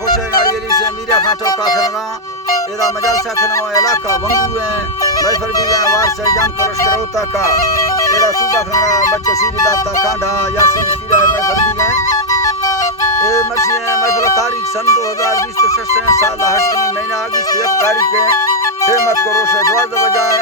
खुश है नाड़ी अली से मीरा खां टोका खरगा एदा मजालसा खनो इलाका वंगू है महफल भी है वार से जाम करश करोता का एदा सूबा खाना बच्चे सीरी दाता कांडा यासीन सीरा महफल भी है ए मर्सी है महफल तारीख सन 2020 तो 6 साल 8 महीना अगस्त 1 तारीख है हिम्मत करो से द्वार बजाए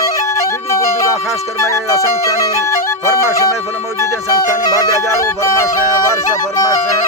वीडियो बुजुर्ग खास कर मैं संगतानी फरमाश महफल मौजूद है संगतानी भाग्य जाड़ो फरमाश है वारसा फरमाश है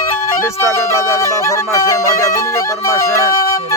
लिस्ता के बाजार बा फरमाश है भाग्य बुनिया फरमाश है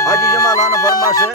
हाजी जमालान फरमाश है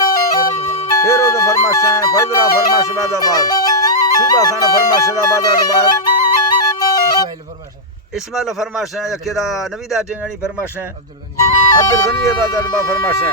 फेरोज फरमाश है फजरा फरमाश बादाबाद सूबा खान फरमाश बादाबाद इस्माइल फरमाश है केदा नवीदा टेंगणी फरमाश है अब्दुल गनी बाजार बा फरमाश है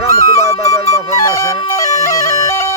रहमतुल्लाह बाजार बा फरमाश है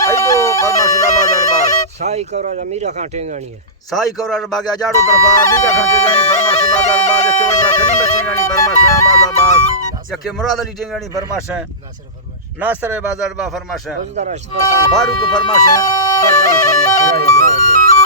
आइबो फरमाश बाजार बा साई कौरा मीरा खां टेंगाणी है साई कौरा बागे जाड़ो तरफा मीरा खां टेंगाणी फरमाश बाजार बा के वडा करीम टेंगाणी फरमाश बाजार बा के मुराद अली टेंगाणी फरमाश है नासर बाजार बा फरमाश है फारूक फरमाश है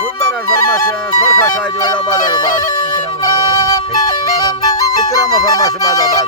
फुलदार फरमाश है सरखा शाह जो बाजार बा इकराम फरमाश बाजार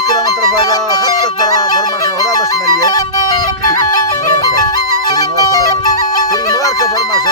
इकराम तरफा खत तरह फरमाश खुदा बस मरी है पूरी मुबारक फरमाश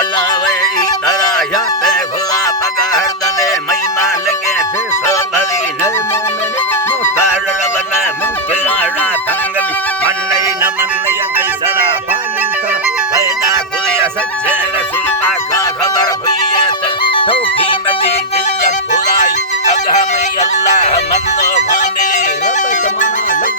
अल्लाह वही तरह याते खुदा पगार दने महिमा लगे फेसो भरी नए मोमेन मुतार रबना मुकिराड़ा तंगवी मन्नई न मन्नई कैसरा पानी तर पैदा हुई सच्चे रसूल पाक का खबर हुई है तौफी मदी इज्जत खुदाई अगह में अल्लाह मन्नो भामिली रब तमाना लग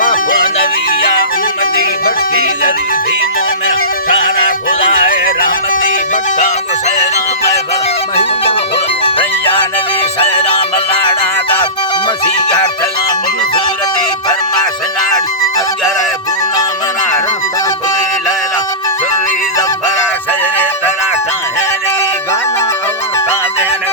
माफो नबिया उम्मती बख्शी जरूरी मोमेन सारा खुदाए रहमती बक्का गुसैरा महफल महिंदा हो रैया नबी सैरा मलाड़ा दा मसीहा तला बुल सूरती फरमाश नाड़ी अजर पूना मना रफ्ता खुदी लैला सुरी जफरा सजरे तला टाहने गाना और कादेन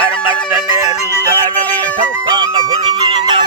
हर मर्द ने रुआ नबी ठोका मफुल जुमा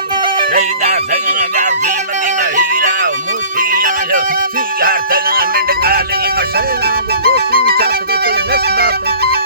रैदा सगन गाती मदी हीरा मोतिया जो सीहा तला मिंड गाली मशैरा गोशी चाट के नस्बा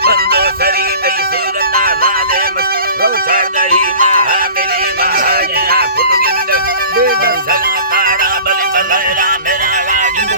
बंदो सरी गई सूरता लाले मस रोचर गई महामिली महाजया फुलगिंद बेगा सला तारा बलि बलैरा मेरा गाजिंद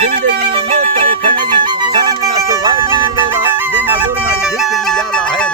जिंदगी मौत खनगी सामना तो वाजी लोला बिना गुरमारी जिंदगी जाला है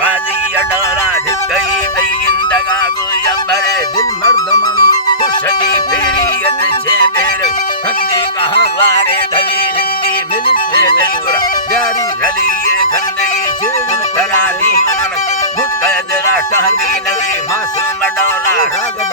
बाजी अडारा दिखई गई इंदगा गो यबरे दिल मर्दमानी खुशगी फेरी अच्छे मेरे खंदी कहा वारे धली लिंदी मिलते नहीं गुरा प्यारी रली ये खंदी चेड़ तरानी उनन भुक्कदरा टहंदी नवी मासूम डोला रागद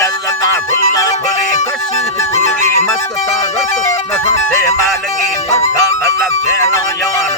लल्लता फुल्ला फुली कशी पूरी मस्कता गत नखाते मालगी पंखा भलक के नौजवान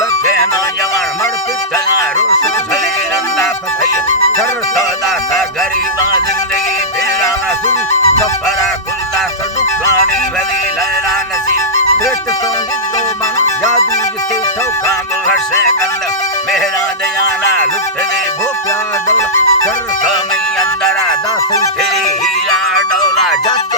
लखे नौजवान मड़ पिटना रोशो थली रंदा फथई सर सौदा सा गरीबा जिंदगी फेरा ना सुन सफरा कुलता सदुकानी भली लहरा नसीब दृष्ट संगितो मन जादू जिते ठोका गोहर से कंद मेहरा दयाना लुट दे भोप्या डोला सर समय अंदरा दासई तेरी हीरा डोला जात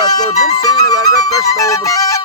को दिल से रकस्तो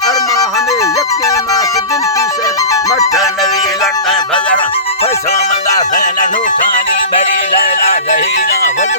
अरमा हमें यक्के मां के दिल से मठ नवी गढ़ता भगरा पैसा मंदा सैन नोठानी भरी लैला जहीना वद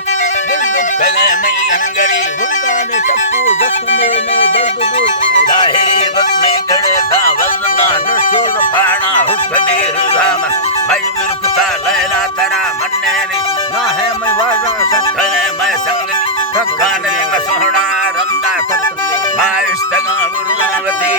दिल दुख गए नहीं हंगरी हुंदा ने टप्पू जख्मे में दर्द दूर लाहिरी वक्त में गड़े था वजना नशोर फाना हुस्नी रुहाम मजबूर कुता लैला तरा मन्ने नी ना है मैं वाजा सकने मैं संगनी थकाने में सोहना रंदा तक मां इश्तगा गुरनावती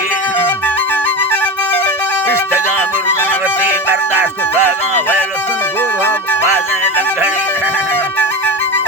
इश्तगा गुरनावती बर्दाश्त सागा वैल सुन गोरा बाजे लंघनी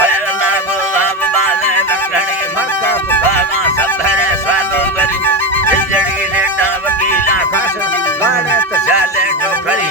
वैल ना गोरा बाजे लंघनी मक्का सागा संभरे स्वालो गरी जड़ी लेटा वकीला खास गाड़े तशाले जो खरी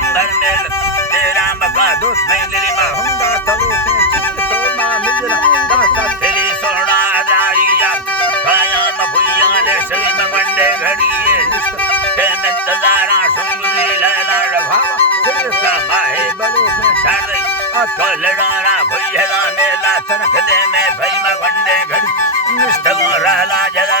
अको लड़ाना भुजगा मेला तनख दे में भई मगंडे घड़ी निष्ठगो रहला जदा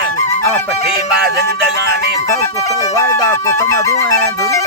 आपती मा जिंदगानी कल को तो वायदा को तमा दुए धुरी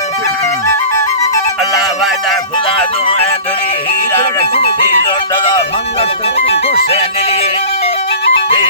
अल्लाह वायदा खुदा दुए धुरी हीरा रखी लोटदा मंगत हुसैनली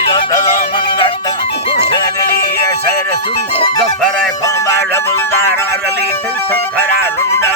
लोटदा मंगत हुसैनली सर सुरी गफर खोमा रबुलदारा रली खरा लुंडा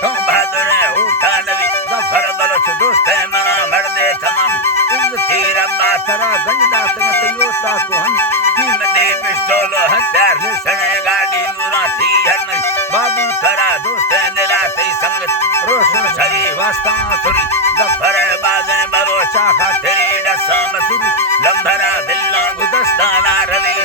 तो बहादुर उठा नबी गफर बलोच दोस्त मना मर्दे तमाम इज्जती रब्बा तरा गंदा तन तयोता को हन टीम दे पिस्तौल हथियार निसने गाड़ी मुरा थी हरन बाबू खरा दोस्त निलाते संगत रोशन सरी वास्ता सुरी गफर बाजे बलोचा खातिरी डसा मसुरी लंबरा दिल्ला गुदस्ताना रली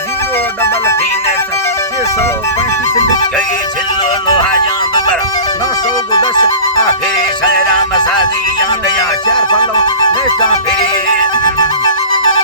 033 635 कई छिल्लो नोहाजा दुबरा 910 आखिरी शहरा मसादी यादया 4 फल्लो नेटा फिरी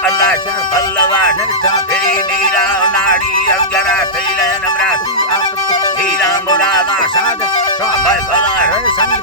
अल्लाह चार पल्लवा नरता फिरी नीरा नाड़ी अगरा तैले नमराती आपती हीरा मुरादा साद शाबाश भला रे संग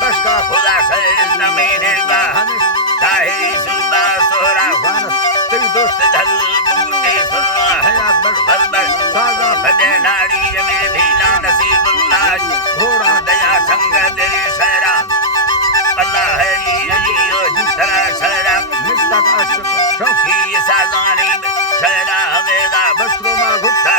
बस का खुदा से नमीने का हनिश ताहिरी सुबा सोहरा वान तेरी दोस्त धल बूटे सुनवा हयात बल सादा फदे नाड़ी मेरे भी ना नसीबुल्लाह घोड़ा दया संग